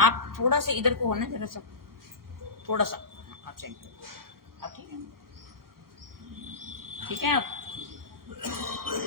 आप थोड़ा सा इधर को होना जरा सा, थोड़ा सा। अच्छा आप ठीक है, ठीक है। आप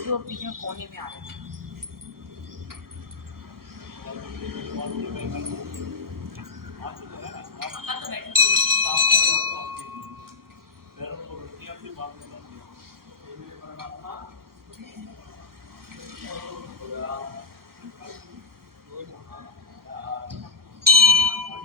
जो पीछे में कोने में आ रहे हैं,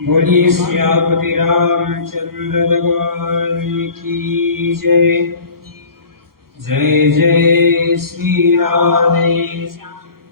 बोलिए सियापति रामचंद्र भगवान की जय। जय जय श्री राधे,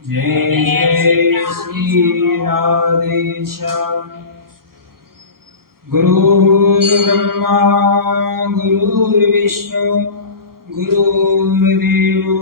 जय जय श्री राधे श्याम। गुरुर्ब्रह्मा गुरुर्विष्णु गुरुर्देवो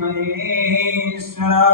महेश्वरा,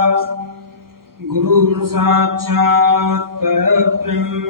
गुरु साक्षात् परब्रह्म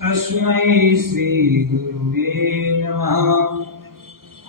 तस्मै श्री गुरुवे नमः।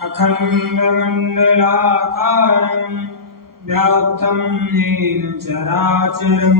अखण्डमण्डलाकारं व्याप्तं येन चराचरं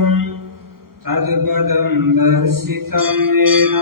तत्पदं दर्शितं येन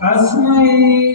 तस्मै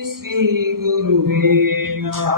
श्री गुरुवे नमः।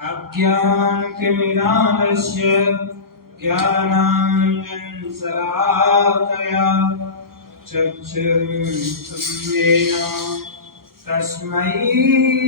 अज्ञानतिमिरान्धस्य ज्ञानाञ्जनशलाकया चक्षुरुन्मिलितं येन तस्मै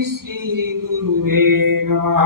श्री गुरुवे नमः।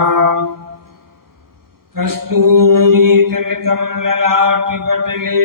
कस्तूरितिलकं ललाटपटले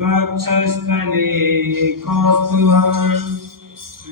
वक्षस्थले कौस्तुभं,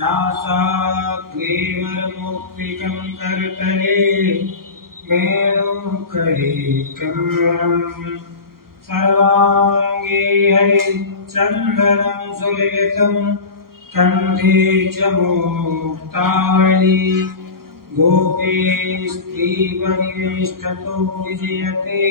नासाग्रेवरमुक्तिकं करतले वेणुकरे कमलं। सर्वाङ्गे हरिचन्दनं सुललितं कण्ठे च मुक्तावली, गोपीस्त्रीपरिवेष्टतो विजयते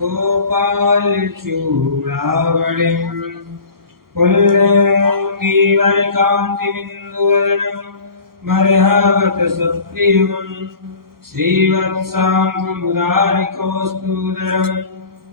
गोपालचूडामणिम्। पुल्लेन्दीवरकान्तिबिन्दुवदनं मर्हवतसप्रियं, श्रीवत्साङ्गमुदारिकौस्तुदरं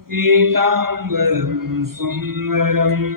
पीताम्बरं सुन्दरम्।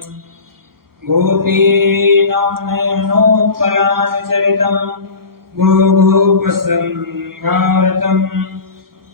गोपीनां नयनोत्पलाचरितं गोगोपसंहारतं,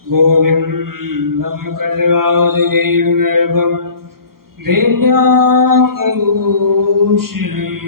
गोविन्दं कजराजदेवगर्भं दिव्याङ्गभूषणं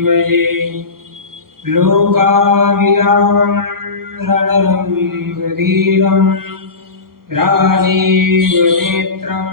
भजे। लोकाभिरामं रणरङ्गधीरं राजीवनेत्रं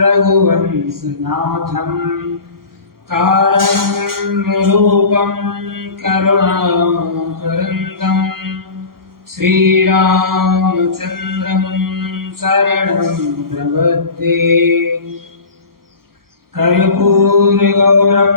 रघुवंशनाथं, कारुण्यरूपं करुणाकरन्दं श्रीरामचन्द्रं शरणं प्रपद्ये। कर्पूरगौरं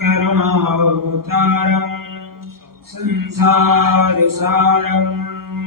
करुणावतारं संसारसारं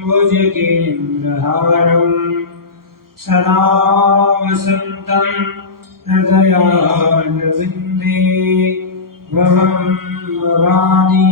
भुजगेन्द्रहारं, सदा वसन्तं हृदयारविन्दे भवं भवानी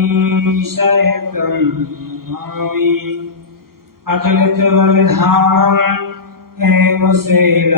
शयतं नमामि। अखिलत्वबलधामं हेमशैलावदेहं,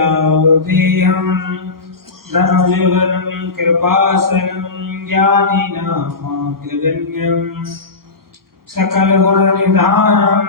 धनुजीवनं कृपासनं ज्ञानिनामाग्रगण्यं, सकलगुणनिधानं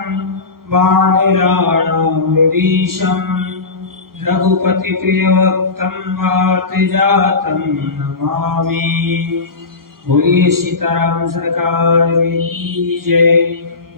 वाणिराणामरीशं, रघुपतिप्रियभक्तं वातजातं नमामि। बोलिए सीताराम सरकार की जय,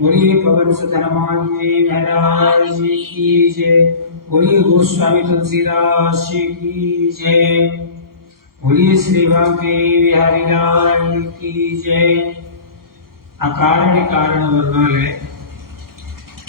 बोलिए पवन सुत हनुमान जी महाराज की जय, बोलिए गोस्वामी तुलसीदास जी की जय, बोलिए श्री बांके बिहारी लाल की जय। अकारण कारण वर्णालय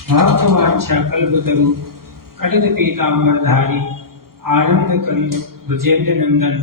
भक्तवांछा कल्पतरु कलित पीताम्बरधारी आनंद कंद ब्रजेंद्र नंदन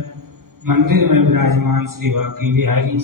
मंदिर में विराजमान श्री बांके बिहारी,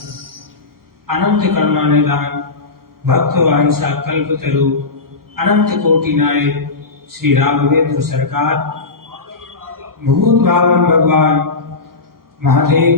अनंत करुणा निधान भक्तवांछा कल्पतरु अनंत कोटि नायक श्री राघवेंद्र सरकार, भूत भावन भगवान महादेव,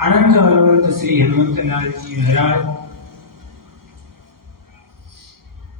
अनंत बलवंत श्री हनुमंत लाल जी महाराज।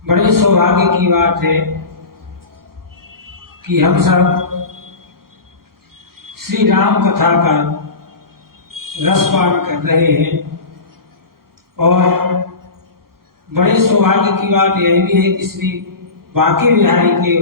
बड़े सौभाग्य की बात है कि हम सब श्री राम कथा का रसपान कर रहे हैं। और बड़े सौभाग्य की बात यह भी है कि श्री बांके बिहारी के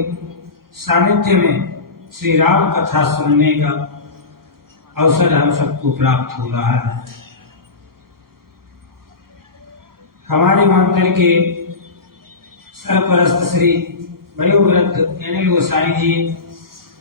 सानिध्य में श्री राम कथा सुनने का अवसर हम सबको प्राप्त हो रहा है। हमारे मंदिर के सरपरस्त श्री वयोवृद्ध अनिल गोसाई जी,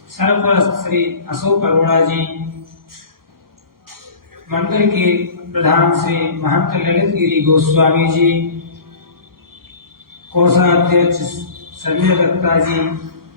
सरपरस्त श्री अशोक अरोड़ा जी, मंदिर के प्रधान श्री महंत ललित गिरी गोस्वामी जी, कोषाध्यक्ष संजय दत्ता जी,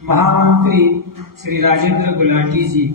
महामंत्री श्री राजेंद्र गुलाटी जी,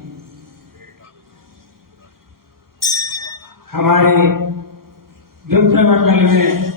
हमारे विप्र मंडल में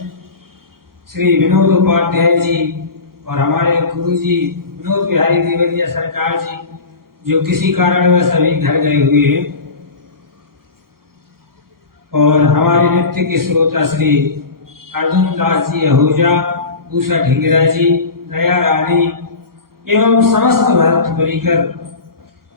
श्री विनोद उपाध्याय जी और हमारे गुरु जी विनोद बिहारी देवरिया सरकार जी, जो किसी कारणवश अभी घर गए हुए हैं, और हमारे नृत्य के श्रोता श्री अर्जुन दास जी आहूजा, उषा ढिंगरा जी, दया रानी एवं समस्त भक्त परिकर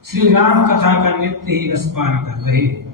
श्री राम कथा का नित्य ही रसपान कर रहे हैं।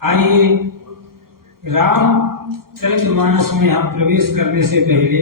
आइए राम चरितमानस में हम प्रवेश करने से पहले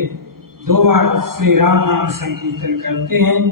2 बार श्री राम नाम संकीर्तन करते हैं,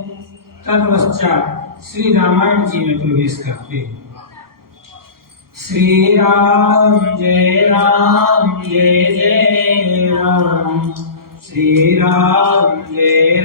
तत्पश्चात श्री रामायण जी में प्रवेश करते हैं। श्री राम जय जय राम, श्री राम जय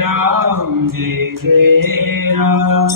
जय राम,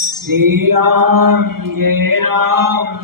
श्री राम जय जय राम,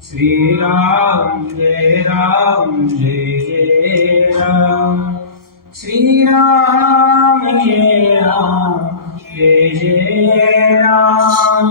श्री राम जय जय राम, श्री राम जय जय राम,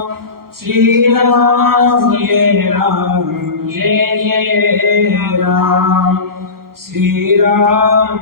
श्री राम जय जय राम, श्री राम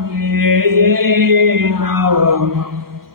जय जय राम,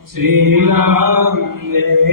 श्री राम जय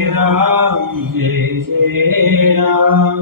जय राम,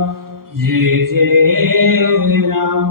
जय जय राम।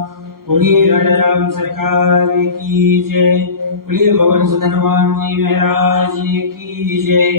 बोलिए राजा राम सरकार की जय, बोलिए भवन सुधन हनुमान जी महाराज की जय,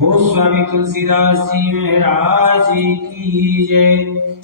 गोस्वामी तुलसीदास जी महाराज की जय,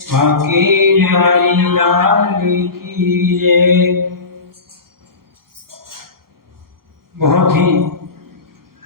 बांके बिहारी लाल की जय। बहुत ही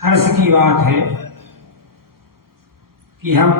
हर्ष की बात है कि हम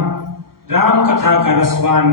राम कथा का रसपान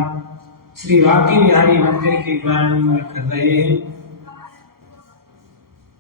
श्री बांके बिहारी मंदिर के प्रांगण में कर रहे हैं,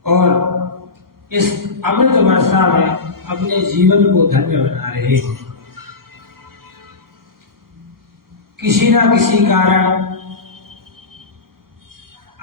और इस अमृत वर्षा में अपने जीवन को धन्य बना रहे हैं। किसी न किसी कारण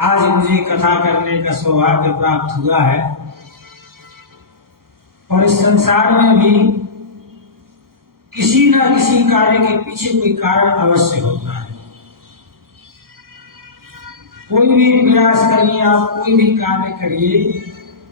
आज मुझे कथा करने का सौभाग्य प्राप्त हुआ है, और इस संसार में भी किसी न किसी कार्य के पीछे कोई कारण अवश्य होता है। कोई भी प्रयास करिए, आप कोई भी कार्य करिए,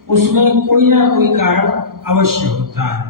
उसमें कोई ना कोई कारण अवश्य होता है।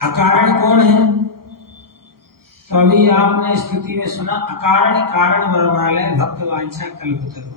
अकारण कौन है? तो अभी आपने स्तुति में सुना, अकारण कारण वर्णालय भक्त वांछा कल्पतरु।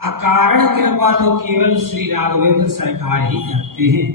अकारण कृपा तो केवल श्री राघवेंद्र सरकार ही करते हैं।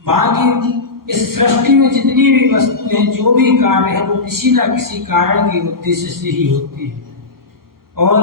बाकी इस सृष्टि में जितनी भी वस्तु हैं, जो भी कार्य है, वो किसी न किसी कारण के उद्देश्य से ही होती है। और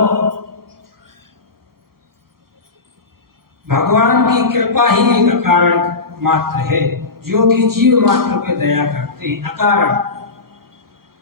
भगवान की कृपा ही एक अकारण मात्र है, जो कि जीव मात्र पे दया करते हैं। अकारण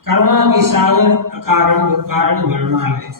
करुणा के सागर, अकारण कारण वर्णालय।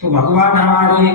तो भगवान हमारे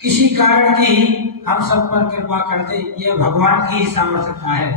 किसी कारण की ही हम सब पर कृपा करते, यह भगवान की ही सामर्थ्यता है।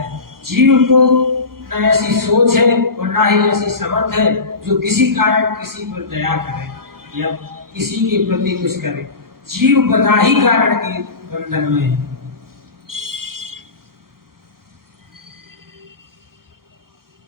जीव को न ऐसी सोच है और न ही ऐसी समर्थ है जो किसी कारण किसी पर दया करे या किसी के प्रति कुछ करे। जीव बता ही कारण के बंधन में है।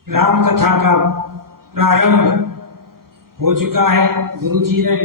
राम कथा का प्रारंभ हो चुका है। गुरु जी ने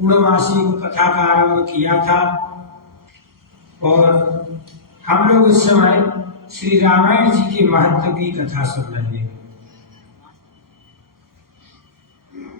पूर्णमासी को कथा का आरंभ किया था, और हम लोग इस समय श्री रामायण जी के महत्व की कथा सुन रहे हैं।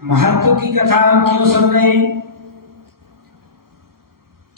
महत्व की कथा हम क्यों सुन रहे हैं?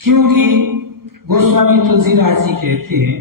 क्योंकि गोस्वामी तुलसीदास जी कहते हैं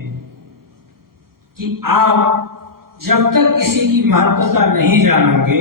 कि आप जब तक किसी की महत्वता नहीं जानोगे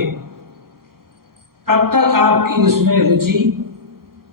तब तक आपकी उसमें रुचि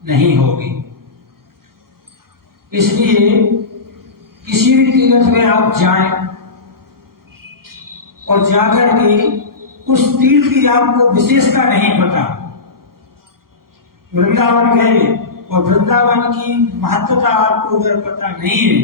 नहीं होगी। इसलिए किसी भी तीर्थ में आप जाएं और जाकर के उस तीर्थ की आपको विशेषता नहीं पता, वृंदावन गए और वृंदावन की महत्वता आपको अगर पता नहीं है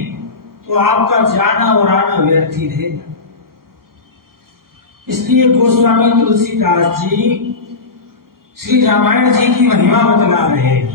तो आपका जाना और आना व्यर्थ ही रहेगा। इसलिए गोस्वामी तुलसीदास जी श्री रामायण जी की महिमा बतला रहे हैं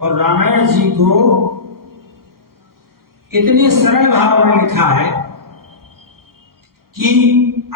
और रामायण जी को इतने सरल भाव में लिखा है कि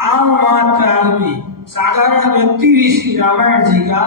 आम मात्र आदमी, साधारण व्यक्ति भी श्री रामायण जी का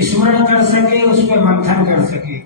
स्मरण कर सके, उस पर मंथन कर सके।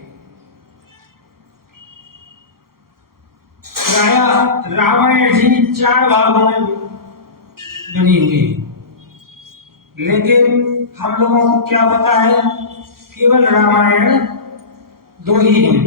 प्रायः रामायण जी 4 भागों में बनी हुई, लेकिन हम लोगों को क्या पता है, केवल रामायण 2 ही हैं,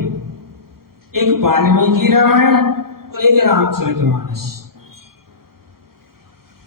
एक वाल्मीकि रामायण और एक रामचरितमानस।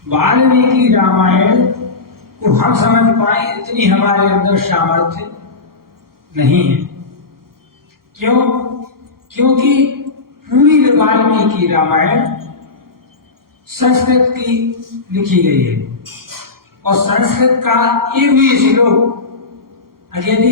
वाल्मीकि रामायण को हम समझ पाए इतनी हमारे अंदर सामर्थ्य नहीं है। क्यों? क्योंकि पूरी वाल्मीकि रामायण संस्कृत की लिखी गई है और संस्कृत का एक भी श्लोक यदि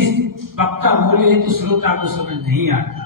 वक्ता बोले तो श्रोता को समझ नहीं आता।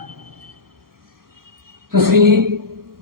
तो श्री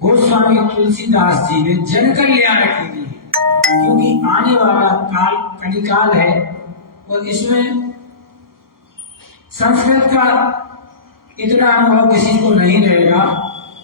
गोस्वामी तुलसीदास जी ने जन कल्याण के लिए, क्योंकि आने वाला काल कलिकाल है और इसमें संस्कृत का इतना अनुभव किसी को नहीं रहेगा,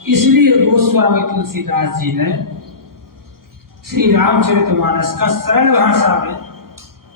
इसलिए गोस्वामी तुलसीदास जी ने श्री रामचरितमानस का सरल भाषा में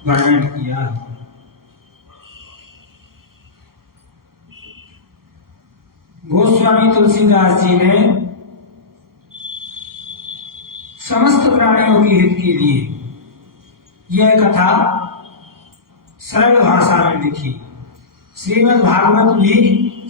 वर्णन किया है। गोस्वामी तुलसीदास जी ने समस्त प्राणियों के हित के लिए यह कथा सरल भाषा में लिखी। श्रीमद् भागवत भी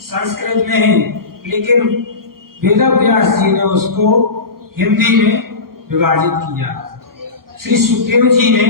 संस्कृत में है, लेकिन वेदव्यास जी ने उसको हिंदी में विभाजित किया। श्री सुखदेव जी ने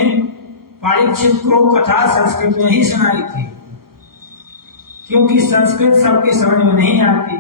परीक्षित को कथा संस्कृत में ही सुनाई थी, क्योंकि संस्कृत सबके समझ में नहीं आती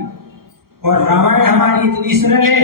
और रामायण हमारी इतनी सरल है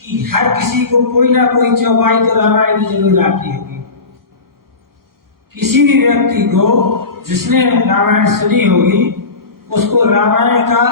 कि हर किसी को कोई ना कोई चौपाई तो रामायण की जरूर आती होगी। किसी भी व्यक्ति को जिसने रामायण सुनी होगी उसको रामायण का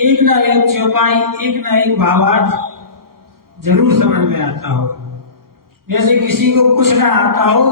एक ना एक चौपाई, एक ना एक भावार्थ जरूर समझ में आता हो। जैसे किसी को कुछ ना आता हो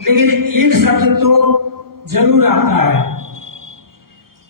लेकिन एक शब्द तो जरूर आता है,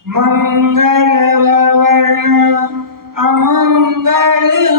मंगल वर्ण अमंगल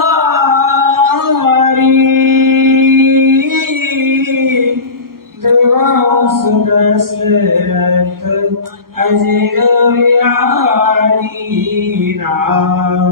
हारी देवांश दशरथ अजर बिहारी राम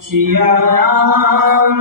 सिया राम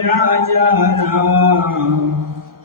राजा राम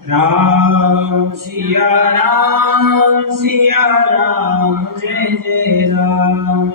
राम सिया राम जय जय राम।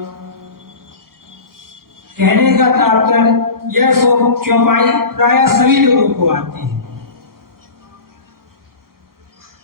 कहने का तात्पर्य यह चौपाई प्राय सभी लोगों को आती है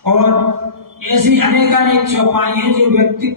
और ऐसी अनेकानेक चौपाई हैं जो व्यक्ति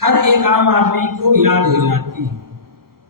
हर एक आम आदमी को याद हो जाती है।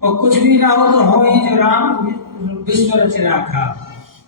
और कुछ भी ना हो तो हो ही जो राम विश्व रच रखा,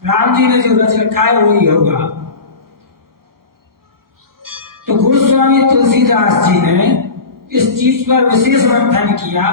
राम जी ने जो रच रखा है वही होगा। तो गोस्वामी तुलसीदास जी ने इस चीज पर विशेष मंथन किया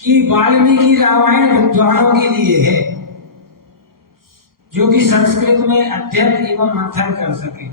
कि वाल्मीकि रामायण विद्वानों के लिए है, जो कि संस्कृत में अध्ययन एवं मंथन कर सके।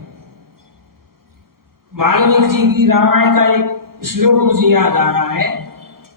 वाल्मीकि जी की रामायण का एक श्लोक मुझे याद आ रहा है,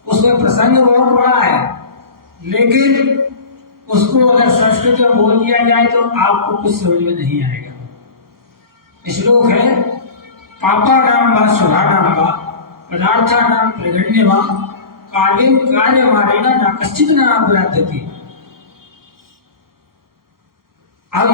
उसमें प्रसंग बहुत बड़ा है, लेकिन उसको अगर संस्कृत में बोल दिया जाए तो आपको कुछ समझ में नहीं आएगा। श्लोक है, पापा नाम व स्वधा नाम व पदार्था नाम प्रगण्य व कार्य कार्य मारेना न कश्चित न अपराधति। अब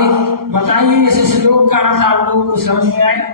बताइए इस श्लोक का अर्थ आप लोगों को समझ में आया?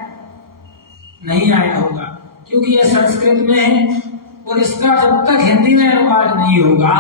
नहीं आया होगा, क्योंकि यह संस्कृत में है और इसका जब तक हिंदी में अनुवाद नहीं होगा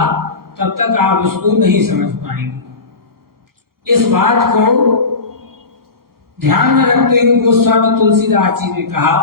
तब तक आप उसको नहीं समझ पाएंगे। इस बात को ध्यान में रखते हुए गोस्वामी तुलसीदास जी ने कहा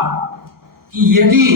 कि यदि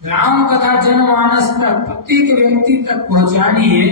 राम कथा जनमानस तक प्रत्येक व्यक्ति तक पहुंचानी है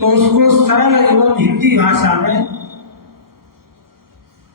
तो उसको सरल एवं हिंदी भाषा में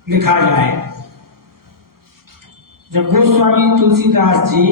लिखा जाए। जब गोस्वामी तुलसीदास जी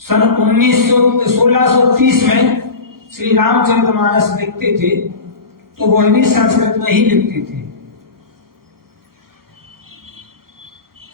सन 1630 में श्री रामचरितमानस लिखते थे तो वह भी संस्कृत में ही लिखते थे।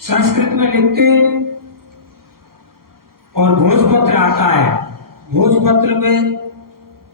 संस्कृत में लिखते और भोजपत्र आता है। भोजपत्र में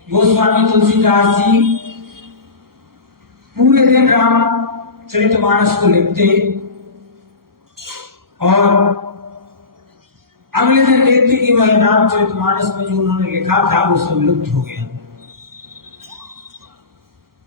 गोस्वामी तुलसीदास जी पूरे दिन रामचरितमानस को लिखते और अगले दिन देखते कि वह रामचरितमानस में जो उन्होंने लिखा था वो सब लुप्त हो गया।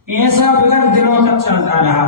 ऐसा विगत दिनों तक चलता रहा।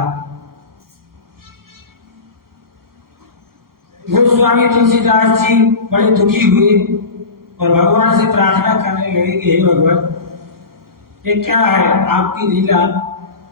गोस्वामी तुलसीदास जी बड़े दुखी हुए और भगवान से प्रार्थना करने लगे कि हे भगवान, ये क्या है आपकी लीला,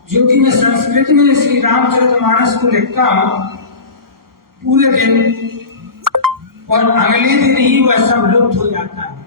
जो कि मैं संस्कृत में श्री रामचरितमानस को लिखता हूं पूरे दिन और अगले दिन ही वह सब लुप्त हो जाता है।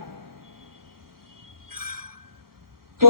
तो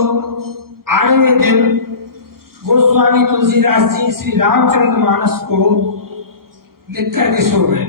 आठवें दिन गोस्वामी तुलसीदास जी श्री रामचरितमानस को लिख करके सो गए।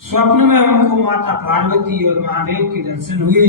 स्वप्न में उनको माता पार्वती और महादेव के दर्शन हुए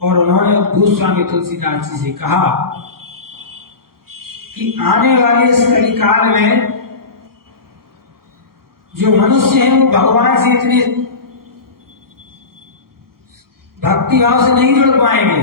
और उन्होंने गोस्वामी तुलसीदास जी से कहा कि आने वाले इस कलिकाल में जो मनुष्य हैं वो भगवान से इतने भक्ति भाव से नहीं जुड़ पाएंगे।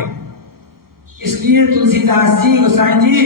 इसलिए तुलसीदास जी, गोसाई जी,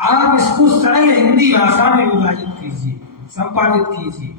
आप इसको सरल हिंदी भाषा में विभाजित कीजिए, संपादित कीजिए।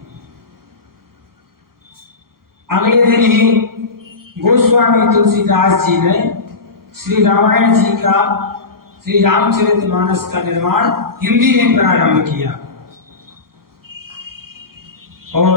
अगले दिन ही गोस्वामी तुलसीदास जी ने श्री रामायण जी का, श्री रामचरितमानस का निर्माण हिंदी में प्रारंभ किया और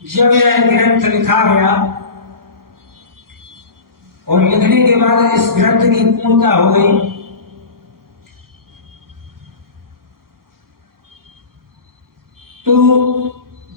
जब यह ग्रंथ लिखा गया और लिखने के बाद इस ग्रंथ की पूर्णता हो गई तो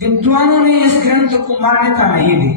विद्वानों ने इस ग्रंथ को मान्यता नहीं दी।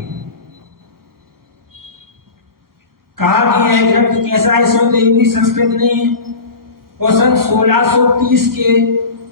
कहा कि यह ग्रंथ कैसा है, सौदेवी संस्कृत नहीं है। और सन 1630 के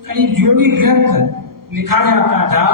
करीब जो भी ग्रंथ लिखा जाता था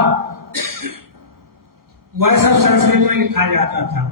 वह सब संस्कृत में लिखा जाता था।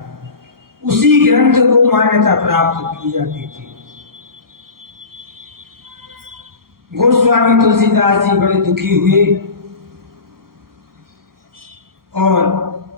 उसी ग्रंथ को मान्यता प्राप्त की जाती थी। गोस्वामी तुलसीदास जी बड़े दुखी हुए और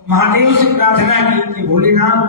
महादेव से प्रार्थना की कि भोलेनाथ,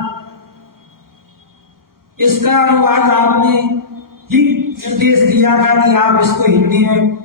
इसका अनुवाद आपने ही निर्देश दिया था कि आप इसको हिंदी में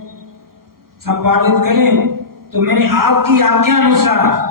संपादित करें, तो मैंने आपकी आज्ञा अनुसार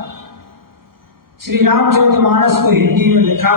श्री रामचरितमानस को हिंदी में लिखा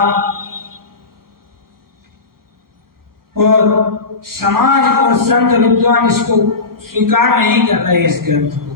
और समाज और संत विद्वान इसको स्वीकार नहीं कर रहे इस ग्रंथ को।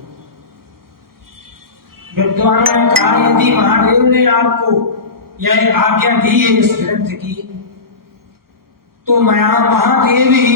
विद्वानों ने कहा यदि महादेव ने आपको यह आज्ञा दी है इस ग्रंथ की तो महादेव ही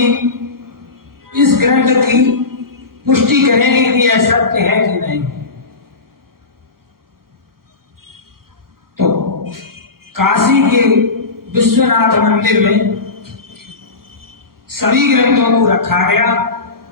इस ग्रंथ की पुष्टि करेंगे कि यह सत्य है कि नहीं। तो काशी के विश्वनाथ मंदिर में सभी ग्रंथों को रखा गया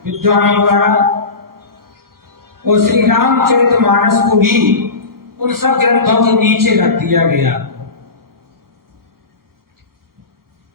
विद्वानों द्वारा और श्री रामचरितमानस को भी उन सब ग्रंथों के नीचे रख दिया गया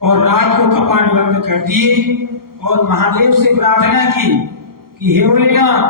और रात को कपाट बंद कर दिए और महादेव से प्रार्थना की कि हे भोलेनाथ,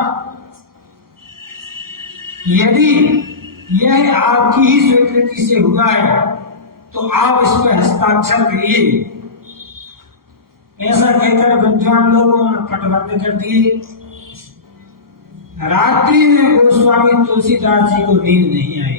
यदि यह आपकी ही स्वीकृति से हुआ है तो आप इस पर हस्ताक्षर करिए। ऐसा कहकर विद्वान लोगों ने पट बंद कर दिए। रात्रि में गोस्वामी तुलसीदास जी को नींद नहीं आई।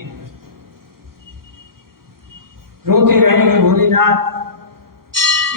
रोते रहे कि भोलेनाथ,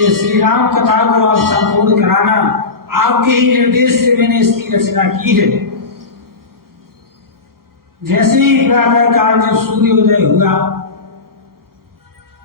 ये श्री राम कथा को आप संपूर्ण कराना, आपके ही निर्देश से मैंने इसकी रचना की है। जैसे ही प्रातः काल जब सूर्योदय हुआ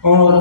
और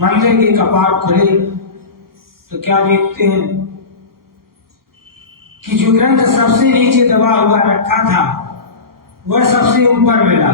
मंदिर के कपाट खुले तो क्या देखते हैं कि जो ग्रंथ सबसे नीचे दबा हुआ रखा था वह सबसे ऊपर मिला।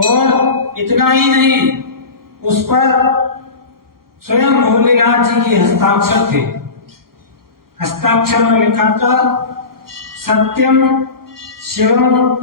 और इतना ही नहीं, उस पर स्वयं भोलेनाथ जी के हस्ताक्षर थे। हस्ताक्षर में लिखा था सत्यम शिवम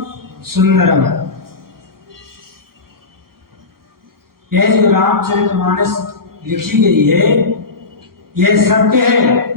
सुंदरम। यह जो रामचरितमानस लिखी गई है यह सत्य है।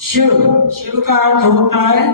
शिव, शिव का अर्थ होता है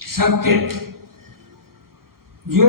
सत्य। जो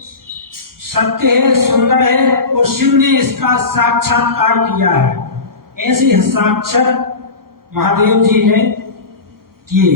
सत्य है, सुंदर है, और शिव ने इसका साक्षात्कार किया है। ऐसे हस्ताक्षर महादेव जी ने किए,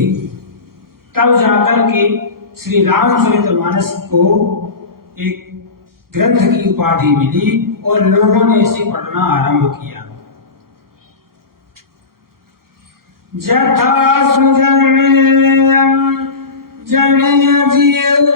तब जाकर के श्री रामचरितमानस को एक ग्रंथ की उपाधि मिली और लोगों ने इसे पढ़ना आरंभ किया। जथा सुजन्यं जन्य जीव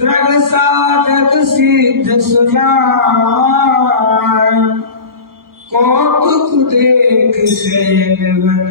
दृढ़ साधक सिद्ध सुजान, कौतुक देख शैलवन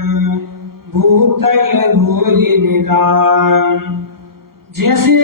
भूतल भूरि निदान। जैसे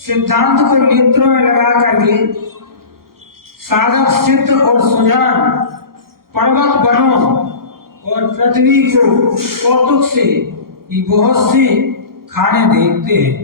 सिद्धांत को नेत्रों में लगा करके साधक सिद्ध और सुजान पर्वत वनों और पृथ्वी को कौतुक से बहुत से खाने देखते हैं।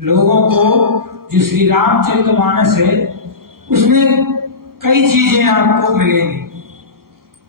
लोगों को जो श्री रामचरितमानस है उसमें कई चीजें आपको मिलेंगी।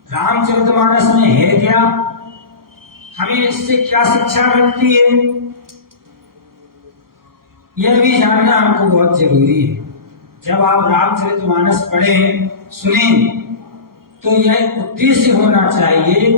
रामचरितमानस में है क्या, हमें इससे क्या शिक्षा मिलती है, यह भी जानना हमको बहुत जरूरी है। जब आप रामचरितमानस पढ़ें सुनें तो यह उद्देश्य होना चाहिए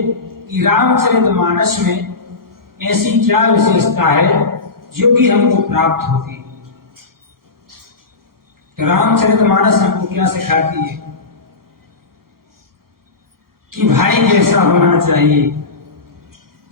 कि रामचरितमानस में ऐसी क्या विशेषता है जो कि हमको प्राप्त होती है। तो रामचरितमानस हमको क्या सिखाती है कि भाई कैसा होना चाहिए,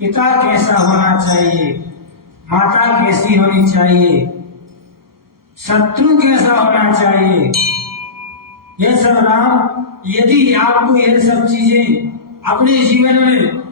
पिता कैसा होना चाहिए, माता कैसी होनी चाहिए, शत्रु कैसा होना चाहिए। यह सब राम, यदि आपको यह सब चीजें अपने जीवन में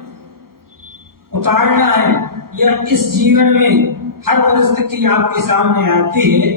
उतारना है या इस जीवन में हर परिस्थिति आपके सामने आती है,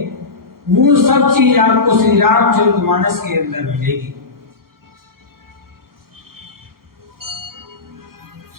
वो सब चीज आपको श्री रामचरितमानस के अंदर मिलेगी।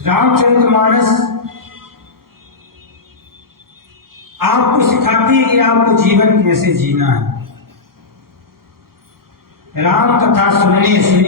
रामचरितमानस आपको सिखाती है कि आपको जीवन कैसे जीना है। राम कथा सुनने से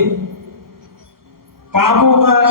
पापों पर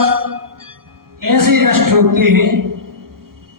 ऐसे नष्ट होते हैं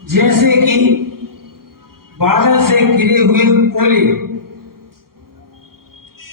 जैसे कि बादल से गिरे हुए ओले।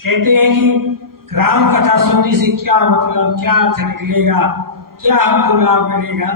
कहते हैं कि राम कथा सुनने से क्या मतलब, क्या अर्थ निकलेगा, क्या हमको लाभ मिलेगा।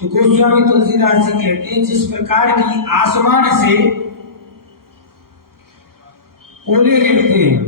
तो गोस्वामी तुलसीदास जी कहते हैं जिस प्रकार की आसमान से ओले गिरते हैं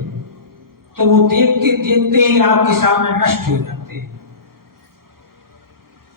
तो वो देखते देखते ही आपके सामने नष्ट हो जाते हैं।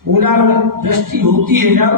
ओला दृष्टि होती है जब,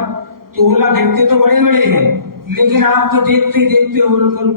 तो ओला गिरते तो बड़े बड़े हैं, लेकिन आप तो देखते देखते वो बिल्कुल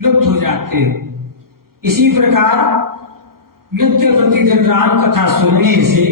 लुप्त हो जाते हैं। इसी प्रकार नित्य प्रतिदिन राम कथा सुनने से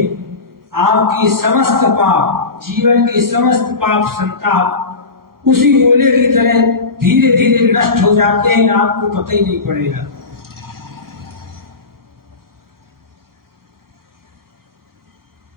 आपके समस्त पाप, जीवन के समस्त पाप संताप उसी ओले की तरह धीरे धीरे नष्ट हो जाते हैं, आपको पता ही नहीं पड़ेगा।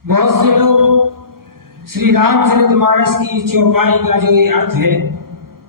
बहुत से लोग श्री रामचरितमानस की चौपाई का जो ये अर्थ है,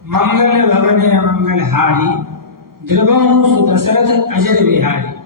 मंगल भवने अमंगल हारी द्रवहु सुदशरथ अजर बिहारी,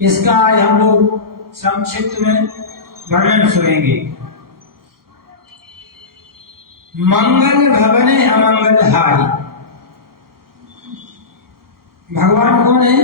इसका आज हम लोग संक्षिप्त में वर्णन सुनेंगे। मंगल भवने अमंगल हारी, भगवान कौन है?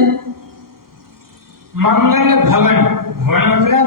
मंगल भवन, भवन मतलब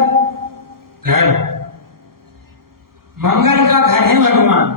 घर, मंगल का घर है भगवान।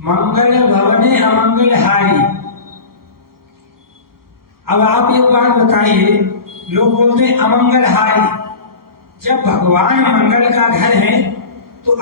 मंगल भवने अमंगल हारी। अब आप एक बात बताइए, लोग बोलते हैं अमंगल हारी, जब भगवान मंगल का घर है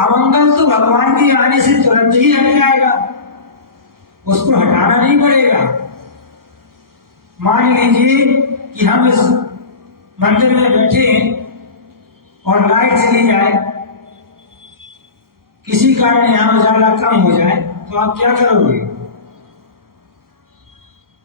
अमंगल तो भगवान के आने से तुरंत ही हट जाएगा, उसको हटाना नहीं पड़ेगा। मान लीजिए कि हम इस मंदिर में बैठे हैं और लाइट चली जाए, किसी कारण यहां उजाला कम हो जाए, तो आप क्या करोगे?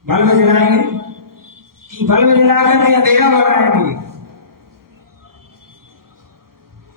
बल्ब जलाएंगे कि बल्ब जलाकर के अंधेरा भगाएंगे?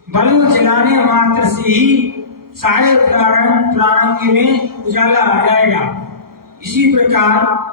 बल्ब जलाने मात्र से ही सारे प्रारंभ में उजाला आ जाएगा। इसी प्रकार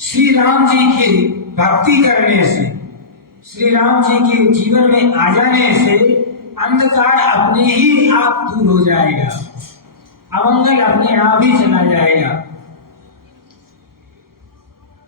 श्री राम जी की भक्ति करने से, श्री राम जी के जीवन में आ जाने से अंधकार अपने ही आप दूर हो जाएगा, अमंगल अपने आप ही चला जाएगा।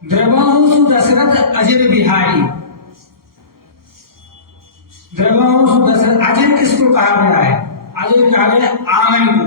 द्रवंशु दशरथ अजर बिहारी, द्रवंशु दशरथ, अजर किसको कहा गया है? अजर कहा गया आंगन को,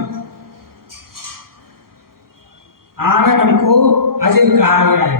आंगन को अजर कहा गया है।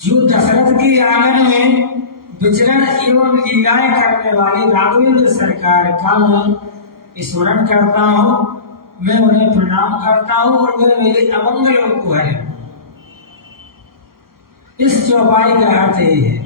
जो दशरथ के आंगन में विचरण एवं लीलाएं करने वाली राघवेंद्र सरकार का मैं स्मरण करता हूँ, मैं उन्हें प्रणाम करता हूँ और वे मेरे अमंगलों को है। इस चौपाई का अर्थ ये है।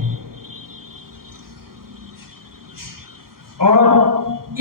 और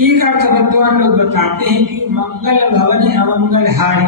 एक अर्थ विद्वान लोग बताते हैं कि मंगल भवन अमंगल हारी।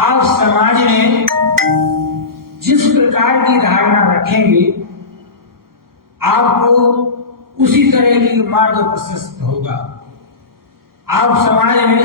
आप समाज में जिस प्रकार की धारणा रखेंगे आपको उसी तरह की मार्ग प्रशस्त होगा। आप समाज में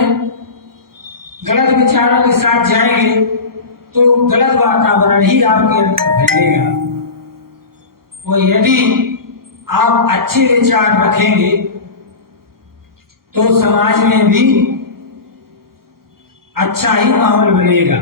गलत विचारों के साथ जाएंगे तो गलत वातावरण ही आपके अंदर फैलेगा। और यदि आप अच्छे विचार रखेंगे तो समाज में भी अच्छा ही माहौल बनेगा।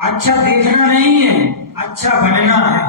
अच्छा देखना नहीं है, अच्छा बनना है।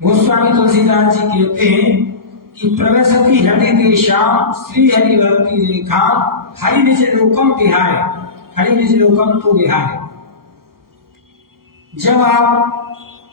गोस्वामी तुलसीदास जी कहते हैं कि प्रवेशति हरि देशाम श्री हरि भक्ति रेखा हरि निज लोकम विहाय, हरि निज लोकम तो विहाय। जब आप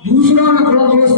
दूसरों में गुण दोष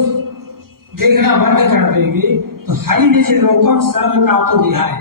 देखना बंद कर देंगे तो हरि निज लोकम सर्व का तो विहाय,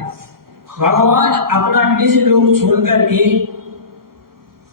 भगवान अपना निज लोक छोड़ करके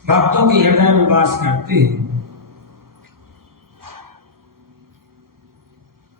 भक्तों के हृदय में वास करते हैं।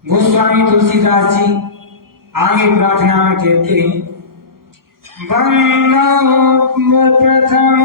गोस्वामी तुलसीदास जी आगे प्रार्थना में कहते हैं, वंदो प्रथम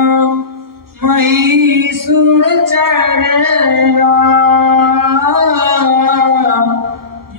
महीसुर चरणा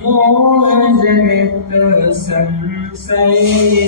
मोह जनित संशय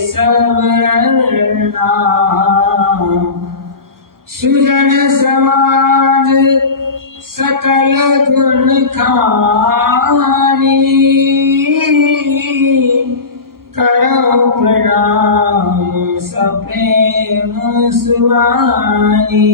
सवरना सुजन समाज सकल गुण खानी करो प्रणाम सप्रेम सुहानी।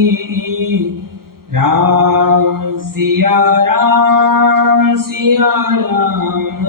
राम सिया राम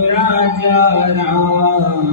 राजा राम,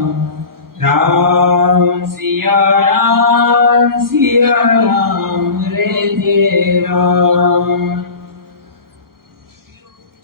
राम सिया राम रे जय राम।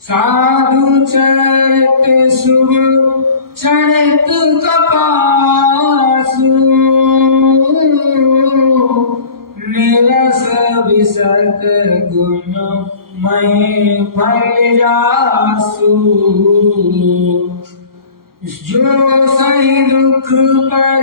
साधु चरित शुभ चरित कपासु निरस विसत गुण मैं फल जासु। जो सही दुख पर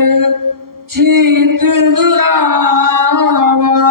चित दुरावा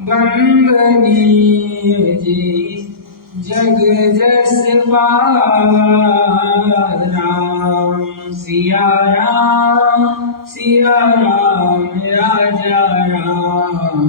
बंदनीय जी जग जस पावा। राम सिया राम राजा राम,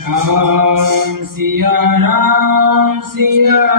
राम सिया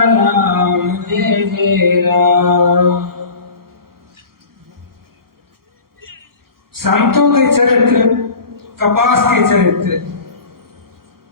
राम जय जय राम। संतों के चरित्र कपास के चरित्र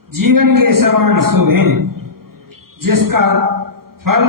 जीवन के समान शुभ हैं, जिसका फल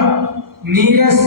नीरस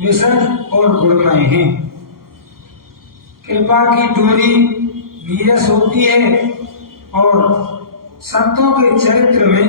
विशद और गुणमय है। कृपा की डोरी नीरस होती है और संतों के चरित्र में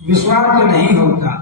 विश्वास नहीं होता।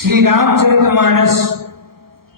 श्री रामचरितमानस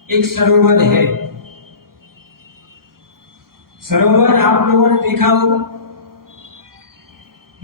एक सरोवर है। सरोवर आप लोगों ने देखा होगा,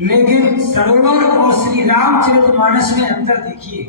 लेकिन सरोवर और श्री रामचरितमानस में अंतर देखिए।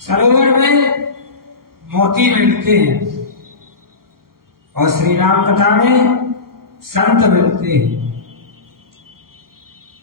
सरोवर में मोती मिलते हैं और श्री राम कथा में संत मिलते हैं।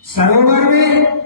सरोवर में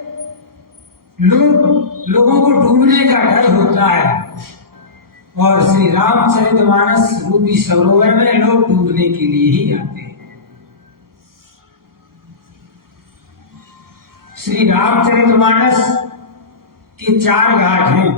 लोगों को डूबने का डर होता है और श्री रामचरितमानस रूपी सरोवर में लोग डूबने के लिए ही आते हैं। श्री रामचरितमानस के 4 घाट हैं।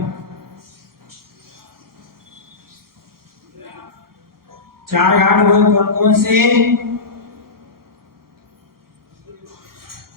4 घाट वो कौन कौन से हैं?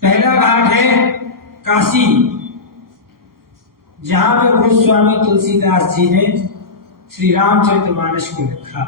पहला घाट है काशी, जहां पर गोस्वामी तुलसीदास जी ने श्री रामचरितमानस को लिखा।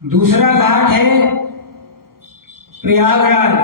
दूसरा घाट है प्रयागराज,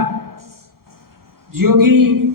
जो कि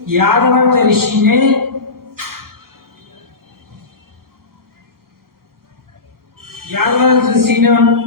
यादवंत ऋषि ने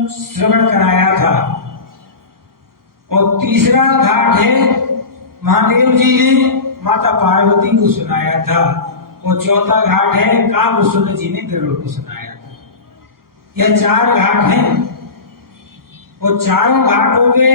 श्रवण कराया था। और तीसरा घाट है महादेव जी ने माता पार्वती को सुनाया था। और चौथा घाट है काव्यसुत जी ने गरुड़ को सुनाया था। यह 4 घाट हैं और चारों घाटों के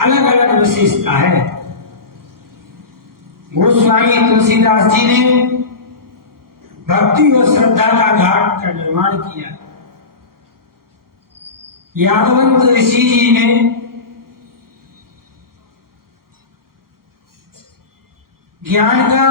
अलग अलग विशेषता है। गोस्वामी तुलसीदास जी ने भक्ति और श्रद्धा का घाट का निर्माण किया। यादवंत ऋषि जी ने ज्ञान का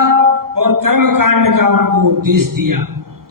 और कर्म कांड का उनको उपदेश दिया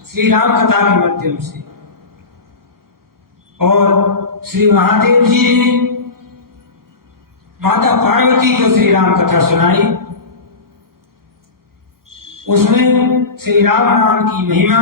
श्री राम कथा के माध्यम से। और श्री महादेव जी ने माता पार्वती को श्री राम कथा सुनाई। उसमें श्री राम नाम की महिमा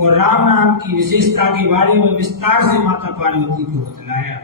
और राम नाम की विशेषता के बारे में विस्तार से माता पार्वती को बतलाया।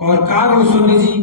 और काव्यसुत जी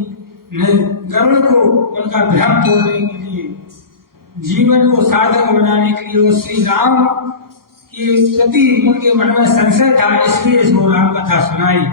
ने गरुड़ को उनका भ्रम तोड़ने के लिए, जीवन को सार्थक बनाने के लिए, और श्री राम के प्रति उनके मन में संशय था, इसलिए इसको राम कथा सुनाई।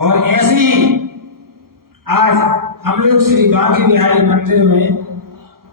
और ऐसे ही आज हम लोग श्री बांके बिहारी मंदिर में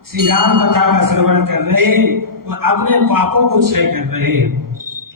श्री राम कथा का श्रवण कर रहे हैं और अपने पापों को क्षय कर रहे हैं,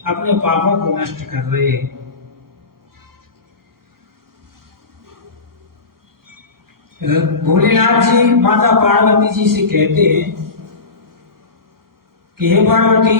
अपने पापों को नष्ट कर रहे हैं। भोलेनाथ जी माता पार्वती जी से कहते हैं कि हे पार्वती,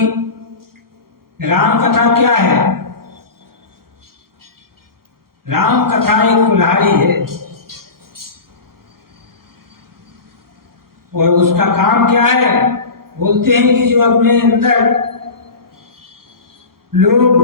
राम कथा क्या है? राम कथा एक कुल्हाड़ी है और उसका काम क्या है? बोलते हैं कि जो अपने अंदर लोभ,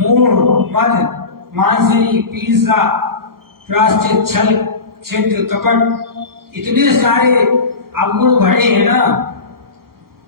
मोह, मद, मांसरी, ईर्ष्या, प्रायश्चित, छल, छिद्र, कपट, इतने सारे अवगुण भरे हैं ना,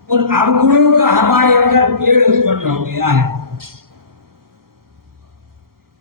उन अवगुणों का हमारे अंदर पेड़ उत्पन्न हो गया है।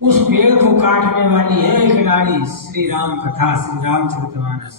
उस पेड़ को काटने वाली है एक नारी, श्री राम कथा, श्री रामचरितमानस।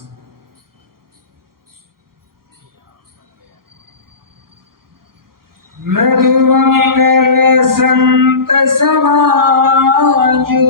मृदुमंगल संत समाजू,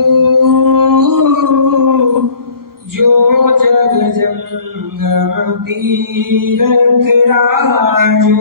जो जग जंगम तीरथ राजू,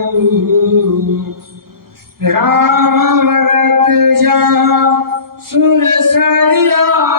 राम भगत जा सुर सरियारा,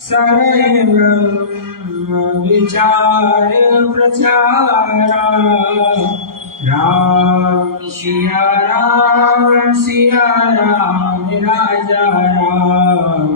सरय ब्रह्म विचार प्रचारा, राम सिया राम, सिया राम राजा राम,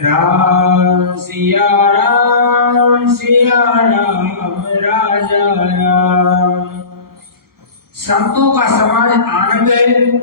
राम सिया राम, सिया राम राजा राम। संतों का समाज आनंद है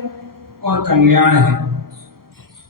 और कल्याण है।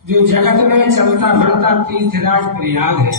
जो जगत में चलता फिरता तीर्थराज प्रयाग है,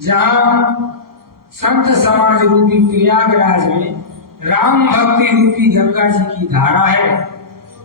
जहाँ संत समाज रूपी प्रयागराज में राम भक्ति रूपी गंगा जी की धारा है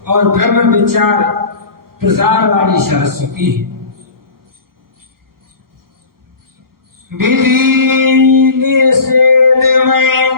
और ब्रह्म विचार प्रसार वाली सरस्वती है। विधि निषेध में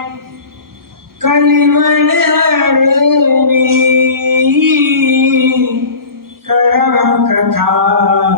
कलिमन हरेनी, करम कथा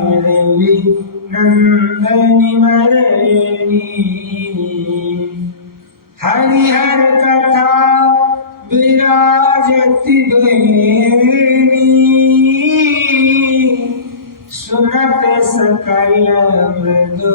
रवि नंदनी मरणी। हरिहर कथा विराजति देनी, सुनत सकल मृदु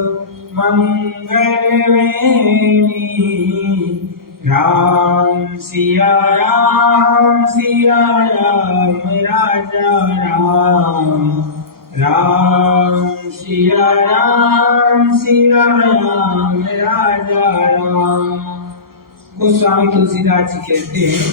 मंगल वेणी। राम सिया राम राजा राम, राम सिया राम राजा राम। गोस्वामी तुलसीदास जी कहते हैं,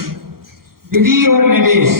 विधि और निवेश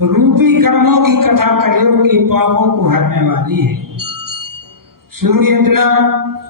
रूपी कर्मों की कथा कलयुग के पापों को हरने वाली है। सूर्य इंद्र,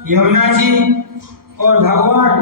यमुना जी और भगवान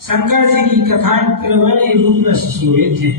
शंकर जी की कथाएं त्रिवेणी रूप में सुशोभित हैं,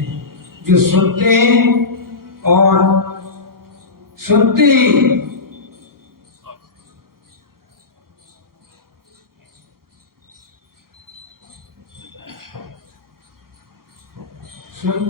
जो सुनते हैं और सुनते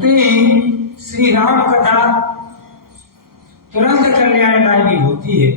ही श्री राम कथा तुरंत कल्याणकारी होती है।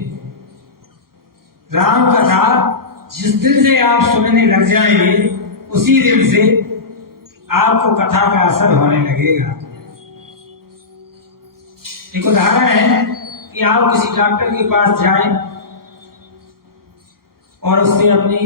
राम कथा जिस दिन से आप सुनने लग जाएंगे, उसी दिन से आपको कथा का असर होने लगेगा। एक उदाहरण है कि आप किसी डॉक्टर के पास जाएं और उससे अपनी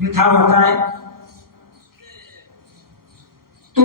व्यथा बताएं, तो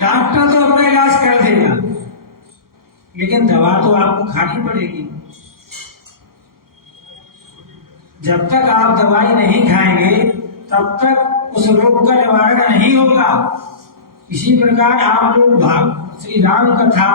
डॉक्टर तो अपना इलाज कर देगा, लेकिन दवा तो आपको खानी पड़ेगी। जब तक आप दवाई नहीं खाएंगे, तब तक उस रोग का निवारण नहीं होगा। इसी प्रकार आप लोग श्री राम कथा,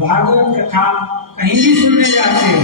भागवत कथा कहीं भी सुनने जाते हो,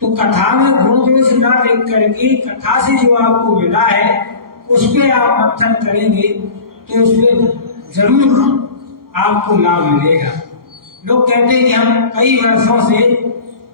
तो कथा में गुण दोष न देख करके कथा से जो आपको मिला है उस पर आप मंथन करेंगे, तो उसमें जरूर आपको लाभ मिलेगा। लोग कहते हैं कि हम कई वर्षों से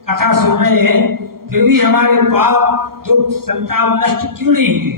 कथा सुन रहे हैं, फिर भी हमारे पाप दुख संताप नष्ट क्यों नहीं हुए।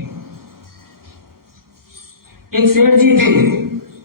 एक सेठ जी थे,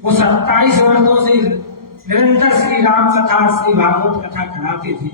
वो 27 वर्षों से निरंतर श्री राम कथा, श्री भागवत कथा कराते थे,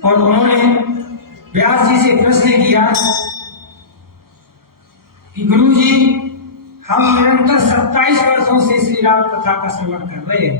और उन्होंने व्यास जी से प्रश्न किया कि गुरु जी, हम निरंतर 27 वर्षों से श्री राम कथा का श्रवण कर रहे हैं,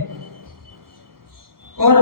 और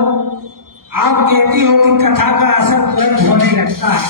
आप कहती हो कि कथा का असर तुरंत होने लगता है,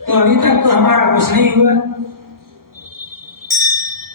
तो अभी तक तो हमारा कुछ नहीं हुआ।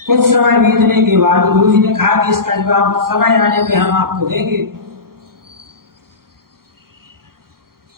कुछ समय बीतने के बाद गुरु जी ने कहा कि इसका जवाब समय आने पे हम आपको देंगे।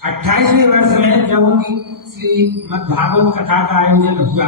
28वें वर्ष में जब उनकी श्रीमद् भागवत कथा का आयोजन हुआ,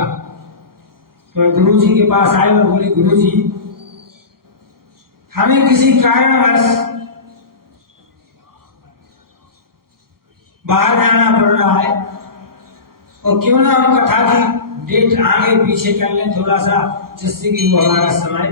तो गुरु जी के पास आए और बोले, गुरु जी, हमें किसी कारणवश बाहर जाना पड़ रहा है, और क्यों ना हम कथा की डेट आगे पीछे कर लें थोड़ा सा, जिससे कि वो हमारा समय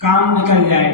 काम निकल जाए।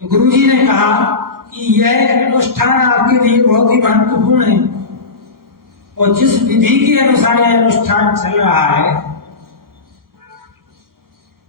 तो गुरु जी ने कहा कि यह अनुष्ठान आपके लिए बहुत ही महत्वपूर्ण है, और जिस विधि के अनुसार यह अनुष्ठान चल रहा है,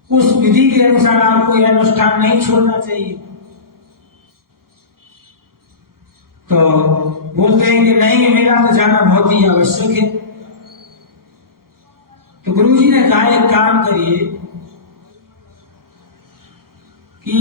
उस विधि के अनुसार आपको यह अनुष्ठान नहीं छोड़ना चाहिए। तो बोलते हैं कि नहीं, मेरा तो जाना बहुत ही आवश्यक है। तो गुरु जी ने कहा, एक काम करिए कि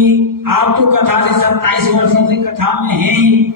आप तो कथा से 27 वर्षों से कथा में हैं ही,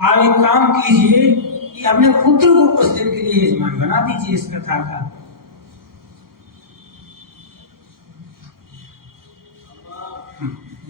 आप एक काम कीजिए कि अपने पुत्र को कुछ देर के लिए यजमान बना दीजिए इस कथा का।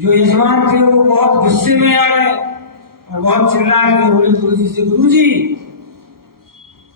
जो यजमान थे वो बहुत गुस्से में आ गए और बहुत चिल्ला के बोले गुरु जी से, गुरु जी,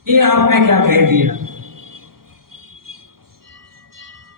ये आपने क्या कह दिया।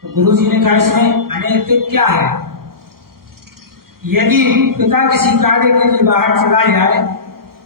तो गुरु जी ने कहा, इसमें अनैतिक क्या है। यदि पिता किसी कार्य के लिए बाहर चला जाए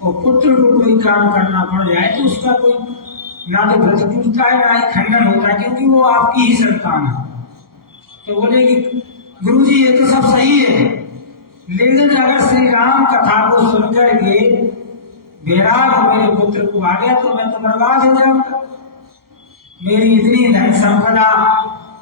और पुत्र को कोई काम करना पड़ जाए, तो उसका कोई ना तो व्रत टूटता है, ना ही खंडन होता है, क्योंकि वो आपकी ही संतान है। तो बोले कि गुरुजी ये तो सब सही है, लेकिन अगर श्री राम कथा को सुनकर के वैराग मेरे पुत्र को आ गया तो मैं तो बर्बाद हो जाऊंगा। मेरी इतनी धन संपदा,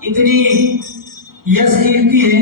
इतनी यश कीर्ति है,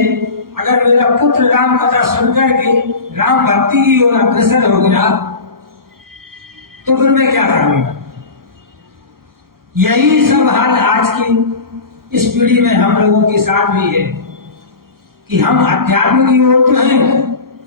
अगर मेरा पुत्र राम कथा सुनकर के राम भक्ति की ओर अग्रसर हो गया तो फिर मैं क्या करूंगा। यही सब हाल आज की इस पीढ़ी में हम लोगों के साथ भी है कि हम अध्यात्म की ओर तो हैं,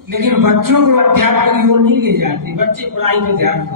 लेकिन बच्चों को अध्यात्म की ओर नहीं ले जाते। बच्चे पढ़ाई पे ध्यान दो।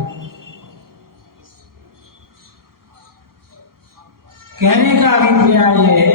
कहने का अभिप्राय यह है,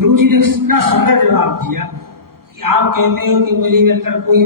गुरु जी ने इतना सुंदर जवाब दिया कि आप कहते हो कि मेरे अंदर कोई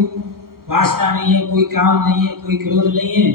वासना नहीं है, कोई काम नहीं है, कोई क्रोध नहीं है,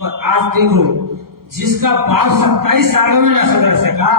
पर आज देखो जिसका बाप 27 सालों में न सुधर सका,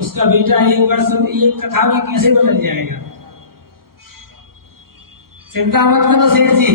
उसका बेटा 1 वर्ष में 1 कथा में कैसे बदल जाएगा। चिंता मत करो सेठ जी,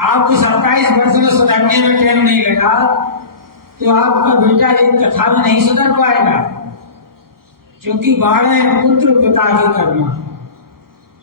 आपको 27 वर्ष में सुधरने में टाइम नहीं लगा तो आपका बेटा 1 कथा में नहीं सुधर पाएगा, क्योंकि बाढ़ पुत्र पिता के कर्म।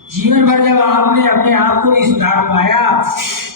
जीवन भर जब आपने अपने आप को नहीं सुधार पाया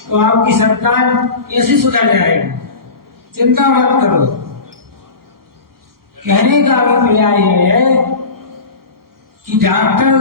तो आपकी संतान कैसे सुधर जाएगी। चिंता मत करो। कहने का अभिप्राय यह है कि डॉक्टर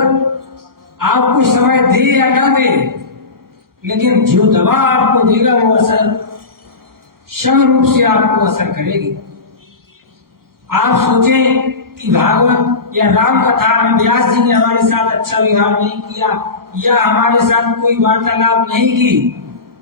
आपको समय दे या न दे, लेकिन जो दवा आपको देगा वो असर क्षण रूप से आपको असर करेगी। आप सोचें कि भागवत या राम कथा में व्यास जी ने हमारे साथ अच्छा व्यवहार नहीं किया या हमारे साथ कोई वार्तालाप नहीं की,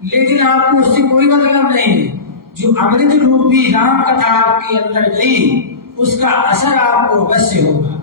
लेकिन आपको उससे कोई मतलब नहीं। जो अमृत रूपी राम कथा आपके अंदर गई उसका असर आपको अवश्य होगा।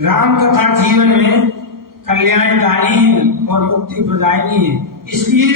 राम कथा जीवन में कल्याणकारी है और मुक्ति प्रदायनी है, इसलिए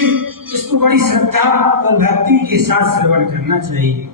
इसको बड़ी श्रद्धा और भक्ति के साथ श्रवण करना चाहिए।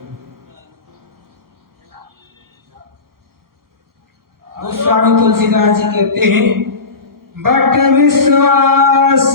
गोस्वामी तुलसीदास जी कहते हैं, बट विश्वास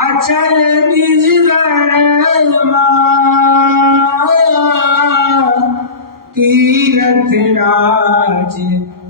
अचल निज तीरथ राज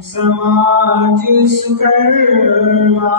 समाज सुकर्मा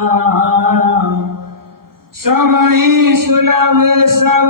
समय सुलभ सब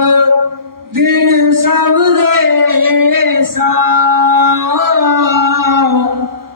दिन सब देसा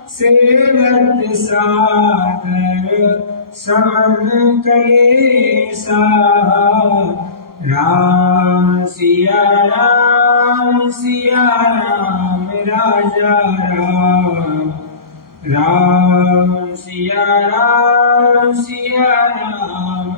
सेवक सागर समन कलेसा राम सिया राम राजा राम राम सिया राम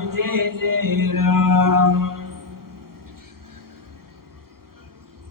जय जय राम।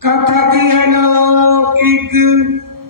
कथक अलौकिक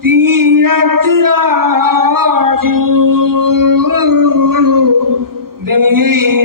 तीरथ राजू दे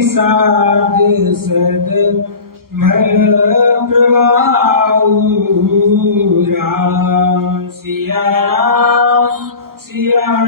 साध सद भल प्रवाहु राम सिया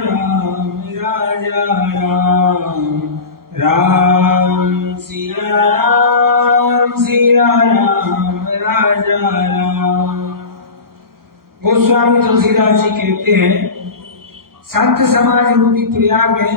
राम राजा राम राम सिया राम राजा राम। गोस्वामी तुलसीदास जी कहते हैं, संत समाज रूपी प्रयाग में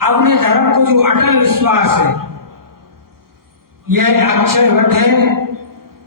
अपने धर्म को जो अटल विश्वास है, यह अक्षय वट है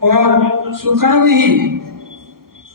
और सुकर्म ही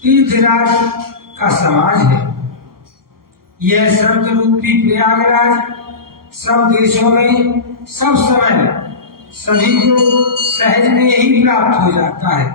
तीर्थराज का समाज है। यह संत रूपी प्रयागराज सब देशों में सब समय सभी को सहज में ही प्राप्त हो जाता है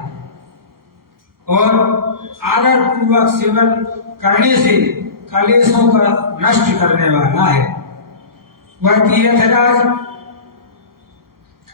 और आदर पूर्वक सेवन करने से कलेशों का नष्ट करने वाला है। वह तीर्थराज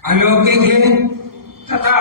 अलौकिक है तथा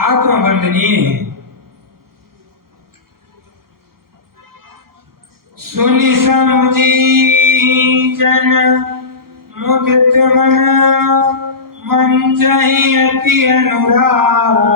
आत्मवंदनीय है। सुनि समझी जन मुदित मन मंजहि अति अनुराग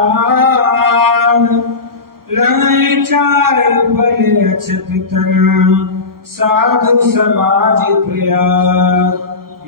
लय चार फल अक्षत तन साधु समाज प्रयाग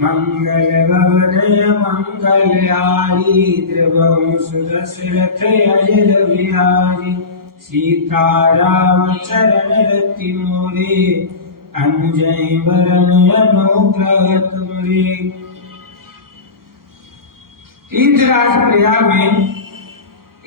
मंगल भवन मंगल आरी द्रवं सुदशरथ अजल बिहारी सीताराम चरण रति मोरे, अनुजय वरण अनुग्रह तुमरे। तीर्थराज प्रयाग में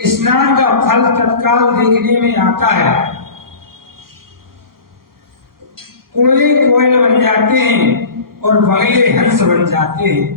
स्नान का फल तत्काल देखने में आता है। कोयले कोयल बन जाते हैं और बगले हंस बन जाते हैं।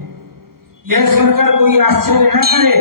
यह सुनकर कोई आश्चर्य न करे,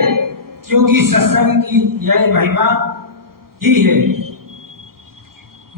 क्योंकि सत्संग की यह महिमा ही है।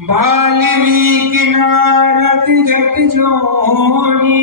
वाल्मीकि नारद जट जोनी,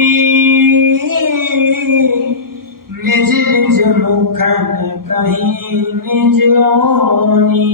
निज निज मुखन कहीं निज ओनी।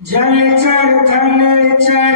जलचर थलचर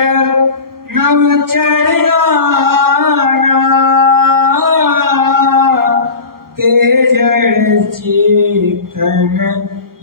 नवचर नाना, तेजर चेतन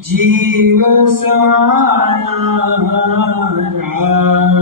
जीव समाना। राम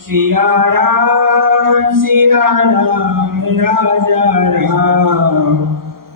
सिया राम राजा राम,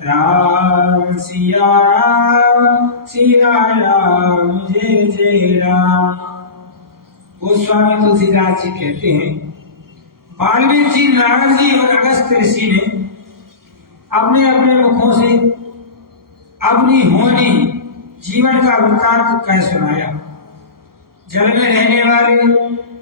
राम सिया राम जय जय राम। गोस्वामी तुलसीदास जी कहते हैं, वाल्मीकि जी, नारद जी और अगस्त्य ऋषि ने अपने अपने मुखों से अपनी होनी जीवन का वृत्तांत कह सुनाया। जल में रहने वाले,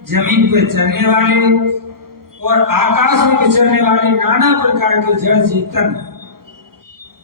जमीन पर चलने वाले और आकाश में विचरने वाले नाना प्रकार के जड़ चेतन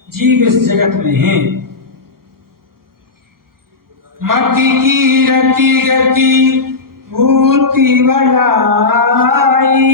जीव इस जगत में हैं। मति की रति गति भूति बलाई,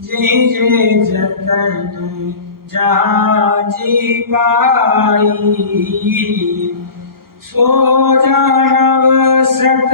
जय जय जतन जहाँ जी पाई। सो जानव सत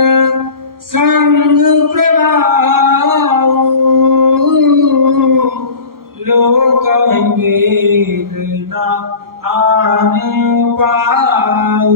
संग प्रभाऊ, लोक वेद न आन पाऊ।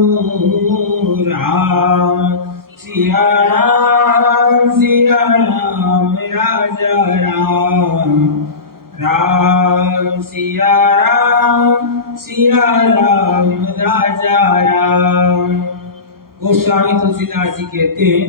राम सिया राम राजा राम, राम सिया राम राजा राम। गोस्वामी तुलसीदास जी कहते हैं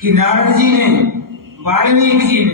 कि नारद जी ने, वाल्मीकि जी ने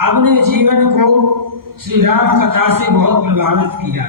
अपने जीवन को श्री राम कथा से बहुत प्रभावित किया।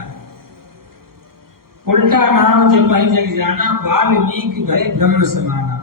उल्टा नाम जपहि जग जाना, वाल्मीकि भय ब्रह्म समाना।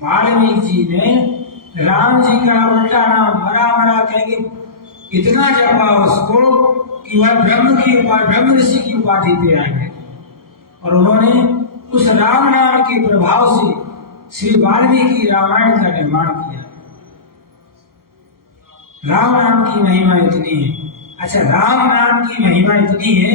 वाल्मीकि जी ने राम जी का उल्टा नाम मरा मरा कह के इतना जपा उसको कि वह ब्रह्म ऋषि की उपाधि पे आ गए। और उन्होंने उस राम नाम के प्रभाव से श्री वाल्मीकि रामायण का निर्माण किया। राम नाम की महिमा इतनी है। अच्छा, राम नाम की महिमा इतनी है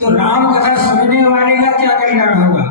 तो राम कथा सुनने वाले का क्या कल्याण होगा?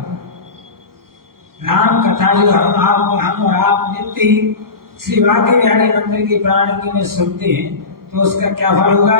राम कथा जो हम और आप नित्य ही श्री वाक्य विहारी मंदिर के प्राण में सुनते हैं, तो उसका क्या फल होगा?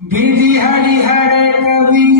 विधि हरिहर कवि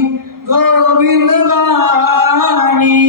गोविंद वाणी,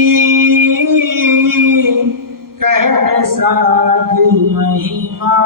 कह साधु महिमा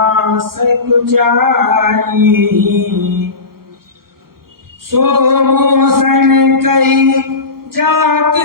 सकुचारी। सो मोसन कई जात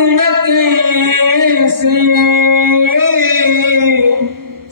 से,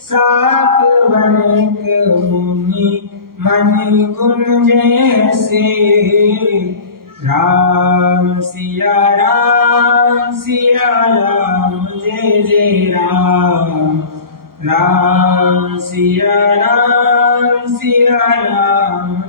सात वनिक मुनि मनि गुण जैसे। राम सिया राम जय जय राम, राम सिया राम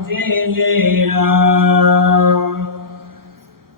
जय जय राम,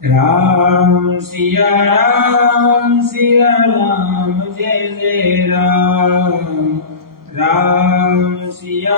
राम सिया राम जय जय राम, राम सिया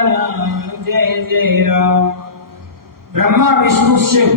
राम जय जय राम। ब्रह्मा विष्णु शिव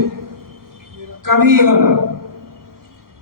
कवि और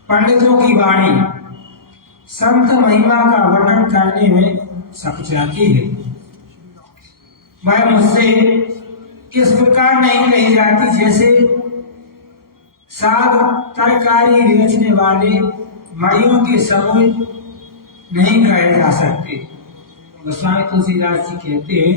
पंडितों की वाणी संत महिमा का वर्णन करने में सकुचाती है। वह मुझसे किस प्रकार नहीं कही जाती, जैसे साग तरकारी बेचने वाले मड़ियों के समूह नहीं कहे जा सकते। गोस्वामी तुलसीदास जी कहते हैं,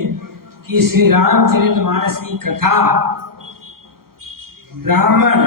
कि श्री रामचरितमानस की कथा ब्राह्मण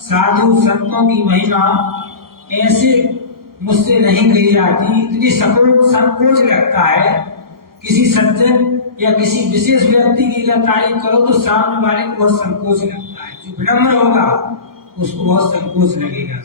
साधु संतों की महिमा ऐसे मुझसे नहीं कही जाती। इतनी संकोच लगता है। किसी सज्जन या किसी विशेष व्यक्ति की अगर तारीफ करो तो सामने वाले को बहुत संकोच लगता है। जो विनम्र होगा उसको बहुत संकोच लगेगा।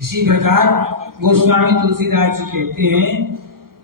इसी प्रकार गोस्वामी तुलसीदास जी कहते हैं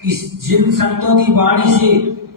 कि जिन संतों की वाणी से,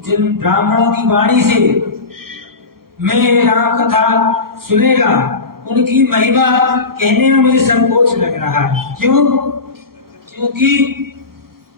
जिन ब्राह्मणों की वाणी से मैं राम कथा सुनेगा, उनकी महिमा कहने में मुझे संकोच लग रहा है। क्यों? क्योंकि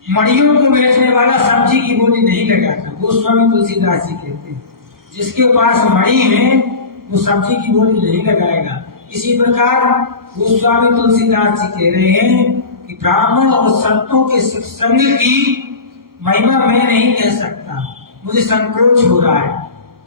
मड़ियों को बेचने वाला सब्जी की बोली नहीं लगाता। गोस्वामी तुलसीदास जी कहते हैं जिसके पास मड़ी है वो सब्जी की बोली नहीं लगाएगा। इसी प्रकार गोस्वामी तुलसीदास जी कह रहे हैं कि ब्राह्मण और संतों के सत्संग की महिमा मैं नहीं कह सकता, मुझे संकोच हो रहा है।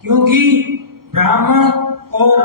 क्योंकि ब्राह्मण और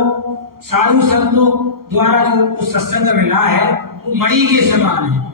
साधु संतों द्वारा जो सत्संग मिला है वो मणि के समान है।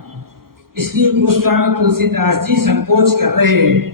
इसलिए गोस्वामी तुलसीदास जी संकोच कर रहे हैं।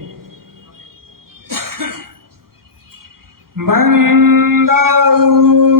बंदाऊ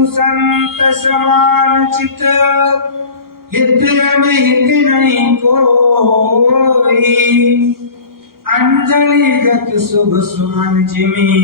संत समान चित, हृदय में हित नहीं कोई, अंजलिगत शुभ सुमन जिमी,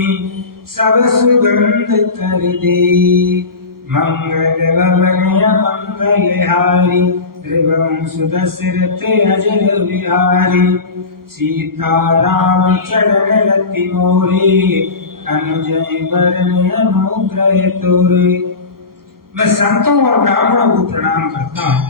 सब सुगंध कर दे, मंगल भवन मंगलहारी, त्रिभुवन सुदशरथ अजर बिहारी, सीताराम चरण रति मोरे, अनुजय वरण अनुग्रह तोरे। मैं संतों और ब्राह्मणों को प्रणाम करता हूँ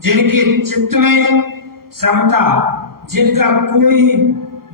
जिनके चित्त में समता, जिनका कोई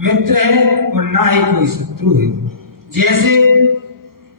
मित्र है और ना ही कोई शत्रु है। जैसे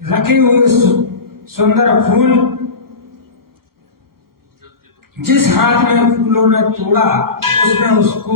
रखे हुए सुंदर फूल जिस हाथ में फूलों ने तोड़ा उसमें उसको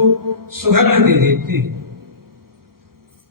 सुगंध दे देते हैं।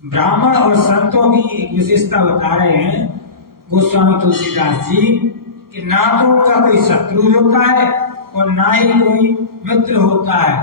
ब्राह्मण और संतों की एक विशेषता बता रहे हैं गोस्वामी तुलसीदास जी कि ना तो उनका कोई शत्रु होता है और ना ही कोई मित्र होता है।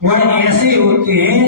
वह ऐसे होते हैं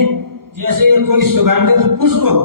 जैसे कोई सुगंधित पुष्प हो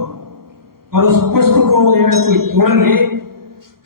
और उस पुष्प को अगर कोई तोड़ ले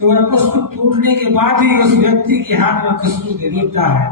तो वह पुष्प टूटने के बाद भी उस व्यक्ति के हाथ में खुशबू दे देता है।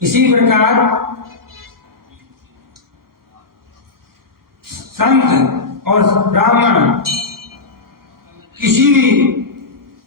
इसी प्रकार संत और ब्राह्मण किसी भी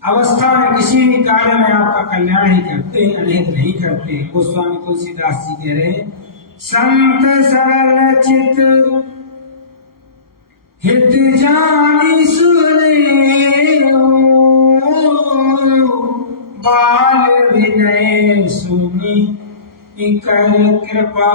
अवस्था में किसी भी कार्य में आपका कल्याण ही करते हैं, अनहित नहीं करते। गोस्वामी तुलसीदास जी कह रहे हैं संत सरल चित हित जानी सुने, बाल विनय सुनी कर कृपा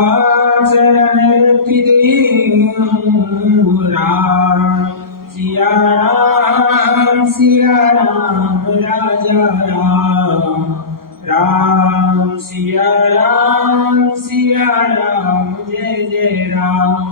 चरण रति देहु। राम सिया राम राजा राम, राम सिया राम जय जय राम।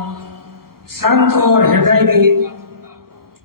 संत और हृदय के,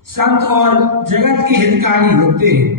संत और जगत के हितकारी होते हैं।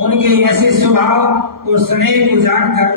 उनके ऐसे स्वभाव और स्नेह को जानकर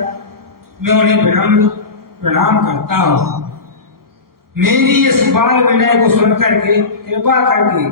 मैं उन्हें विनम्र प्रणाम करता हूँ। मेरी इस बाल विनय को सुनकर के कृपा करके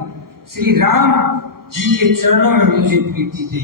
श्री राम जी के चरणों में मुझे प्रीति दे।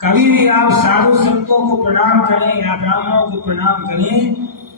कभी भी आप साधु संतों को प्रणाम करें या ब्राह्मणों को प्रणाम करें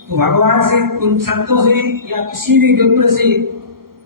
तो भगवान से, उन संतों से या किसी भी विप्र से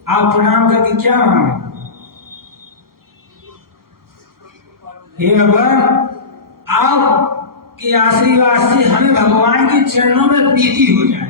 आप प्रणाम करके क्या मांगे? हे भगवान, आपके आशीर्वाद से हमें भगवान के चरणों में प्रीति हो जाए।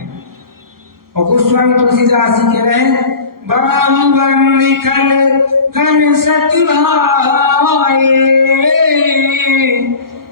और गोस्वामी तुलसीदास जी कह रहे हैं बाम निखल गण सति भाए,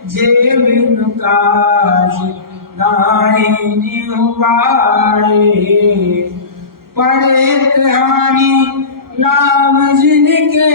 जे बिनु काज नाहि उपाय, पड़े हानि लाभ जिनके,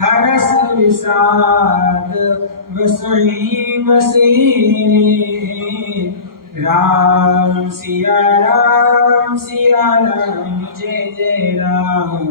हरस विषाद बसई बसे। राम सिया राम जय जय राम,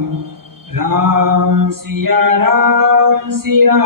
राम सिया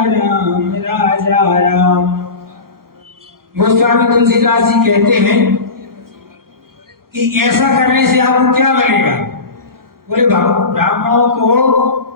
राम राजा राम। गोस्वामी तुलसीदास जी कहते हैं कि ऐसा करने से आपको क्या मिलेगा। बोले ब्राह्मणों को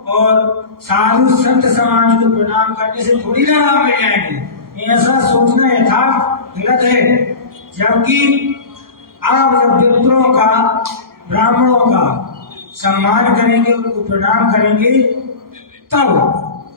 और साधु संत समाज को प्रणाम करने से थोड़ी ना लाभ मिल जाएंगे, ऐसा सोचना यथार्थ गलत है। जबकि आप जब विप्रों का, ब्राह्मणों का सम्मान करेंगे, उनको प्रणाम करेंगे, तब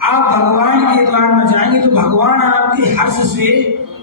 आप भगवान के द्वार में जाएंगे तो भगवान आपके हर्ष से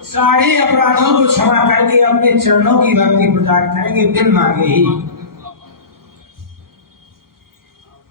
सारे अपराधों को क्षमा करके अपने चरणों की भक्ति प्रदान करेंगे, बिन मांगे ही।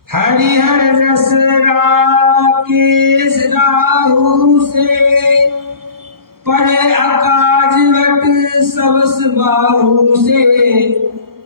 हरिहर रस राकेश राहु से, परे अकाज वट सबस बाहु से,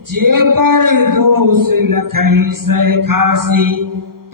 जे पर दोष लखन सह खासी,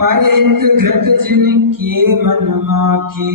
परित घृत जिनके मन माखी,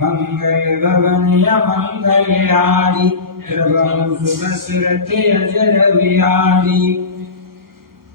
मंगल भवन मंगल हारी, दशरथ अजर बिहारी।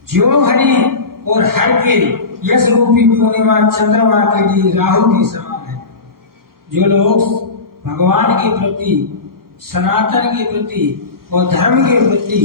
जो हरि और हर के यश रूपी पूर्णिमा चंद्रमा के लिए राहु के समान है। जो लोग भगवान के प्रति, सनातन के प्रति और धर्म के प्रति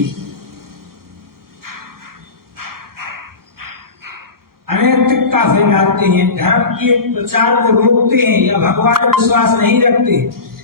अनैतिकता फैलाते हैं, धर्म के प्रचार को रोकते हैं या भगवान पर विश्वास नहीं रखते,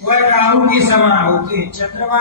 वह राहु के समान होते हैं। चंद्रमा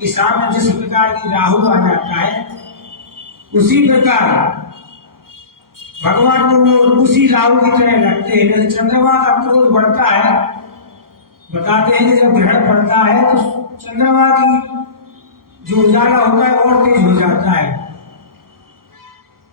के सामने जिस प्रकार की राहु आ जाता है, उसी प्रकार भगवान को वो उसी राहु की तरह लगते हैं। जब चंद्रमा का क्रोध बढ़ता है, बताते हैं कि जब ग्रहण पड़ता है तो चंद्रमा की जो उजाला होता है और तेज हो जाता है,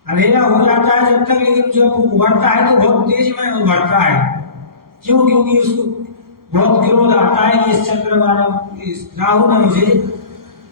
अंधेरा हो जाता है जब तक, लेकिन जब उभरता है तो बहुत तेज में उभरता है। क्यों? क्योंकि उसको बहुत क्रोध आता है कि इस चंद्रमा ने, इस राहु ने मुझे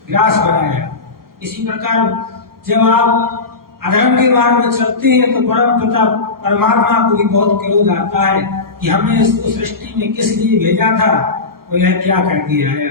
ग्रास बनाया। इसी प्रकार जब आप अधर्म के मार्ग में चलते हैं तो परम पिता परमात्मा को भी बहुत क्रोध आता है कि हमने इसको सृष्टि में किस लिए भेजा था और यह क्या करके आया।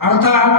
अर्थात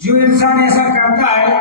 जो इंसान ऐसा करता है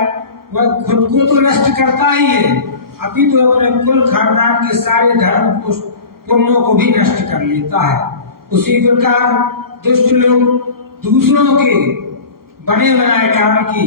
वह खुद को तो नष्ट करता ही है, अभी तो अपने कुल खानदान के सारे धर्म पुण्यों को भी नष्ट कर लेता है। उसी प्रकार दुष्ट लोग दूसरों के बने बनाए काम की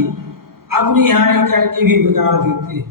अपनी हानि करके भी बिगाड़ देते हैं।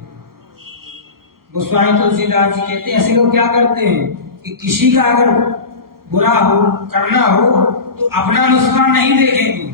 गोस्वामी तुलसीदास जी कहते हैं ऐसे लोग क्या करते हैं कि किसी का अगर बुरा हो, करना हो तो अपना नुकसान नहीं देखेंगे,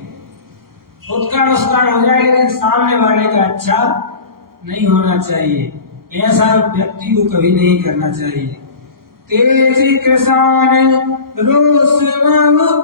खुद का नुकसान हो जाए लेकिन सामने वाले का अच्छा नहीं होना चाहिए। ऐसा व्यक्ति को कभी नहीं करना चाहिए। तेजी किसान रोष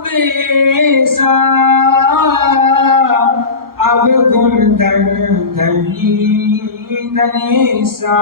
पेशा, अब गुण धन धनी धनेशा,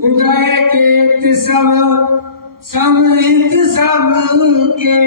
उदय के सब समृद्ध सबके,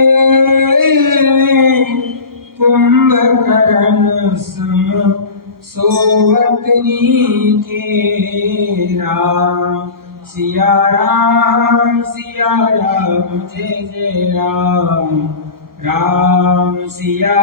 कुंभकर्ण सम सोवतनी के राम, सिया राम जय जय राम, राम सिया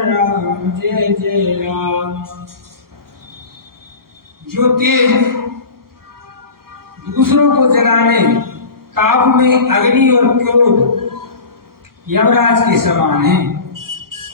राम जय जय राम। जो तेज दूसरों को जलाने, ताप में अग्नि और क्रोध यमराज के समान है,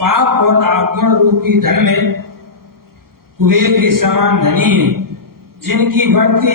पाप और अवगुण रूपी धन में कुबेर के समान धनी है, जिनकी बढ़ती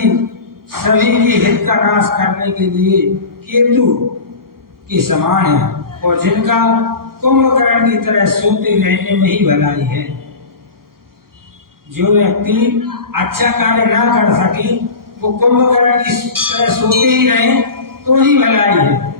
सभी के हित का नाश करने के लिए केतु के समान है, और जिनका कुंभकर्ण की तरह सोते रहने में ही भलाई है। जो व्यक्ति अच्छा कार्य ना कर सके वो कुंभकर्ण की तरह सोते ही रहे तो ही भलाई है।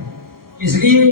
इसलिए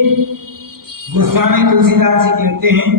गोस्वामी तुलसीदास जी कहते हैं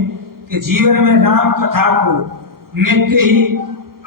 कि जीवन में राम कथा को नित्य ही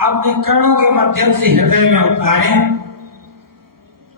अपने कर्णों के माध्यम से हृदय में उतारें।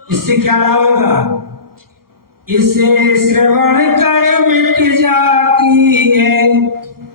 इससे क्या लाभ होगा? इसे श्रवण कर मिट जाती है,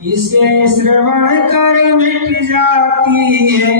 इसे श्रवण कर मिट जाती है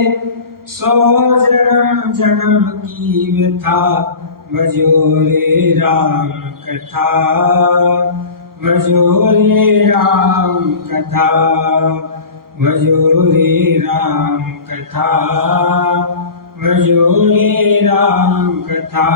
100 जन्म जन्म की व्यथा, भजो रे राम कथा, भजो रे राम कथा, भजो रे राम कथा, भजो रे राम कथा।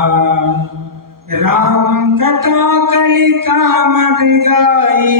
राम कथा कलिका मद गाई,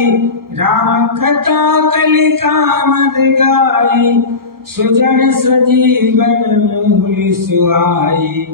राम कथा कलिका मद गाई, सुजन सजीवन मूल सुहाई,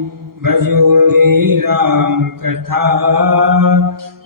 भजो रे राम कथा,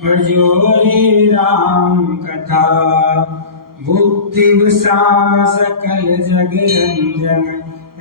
भजो रे राम कथा। बुद्धि विसाम सकल जग रंजन,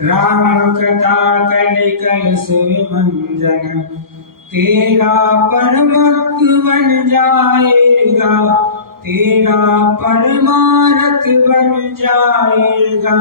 राम कथा कलिकल सुमंजन, तेरा परमत बन जाएगा, तेरा परमारथ बन जाएगा,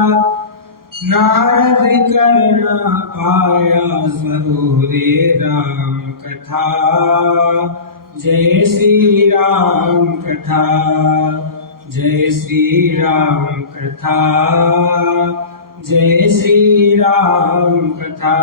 नारद कर न पाया सरोरे राम कथा, जय श्री राम कथा, जय श्री राम कथा, जय श्री राम कथा।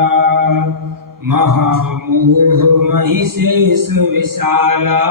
महामोह महिषेष विशाला,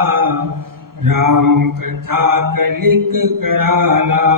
राम कथा कलिक कराला,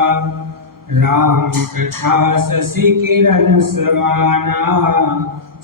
राम कथा शशि किरण समाना,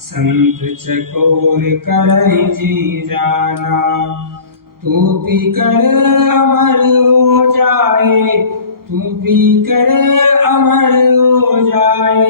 संत चकोर करहि जी जाना। तू पी कर अमर हो जाए, तू पी कर अमर हो जाए,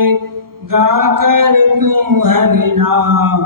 गाकर तू हरि नाम,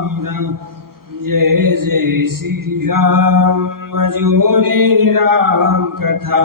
जय जय श्री राम, भजो रे राम कथा,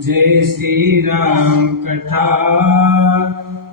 जय श्री राम कथा,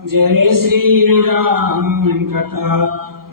जय श्री राम कथा।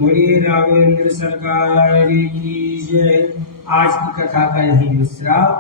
बोलिए राघवेंद्र सरकार की जय। आज की कथा का यही विश्राम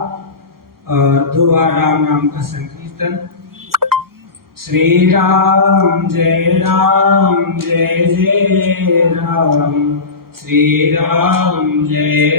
और 2 बार राम नाम का संकीर्तन। श्री राम जय जय राम, श्री राम जय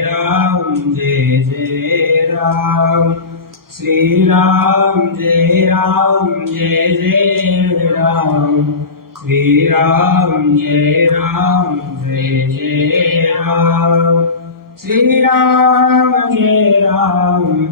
जय राम, श्री राम जय जय राम, श्री राम जय जय राम, श्री राम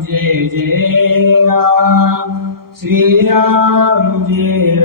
जय जय राम, श्री राम जय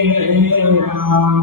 जय राम,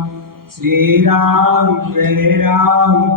श्री राम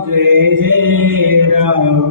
जय जय राम,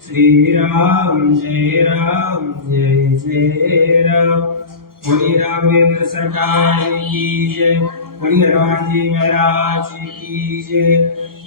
श्री राम जय जय राम। बोलिए राघवेंद्र सरकार की जय, बोलिए हनुमान जी महाराज की जय,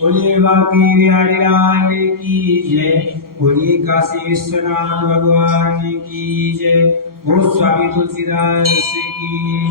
बोलिए बांके बिहारी लाल की जय, बोलिए काशी विश्वनाथ भगवान की जय, गोस्वामी तुलसीदास की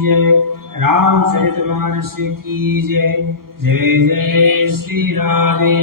जय, रामचरितमानस की जय। जय जय श्री राधे,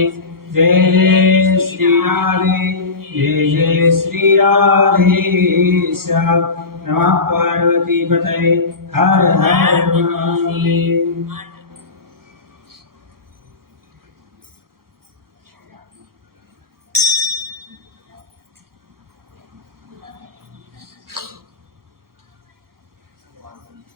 जय जय श्री राधे, जय जय श्री राधे श्याम। नमः पार्वती पतये, हर हर महादेव।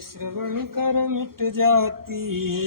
श्रवण कर मिट जाती है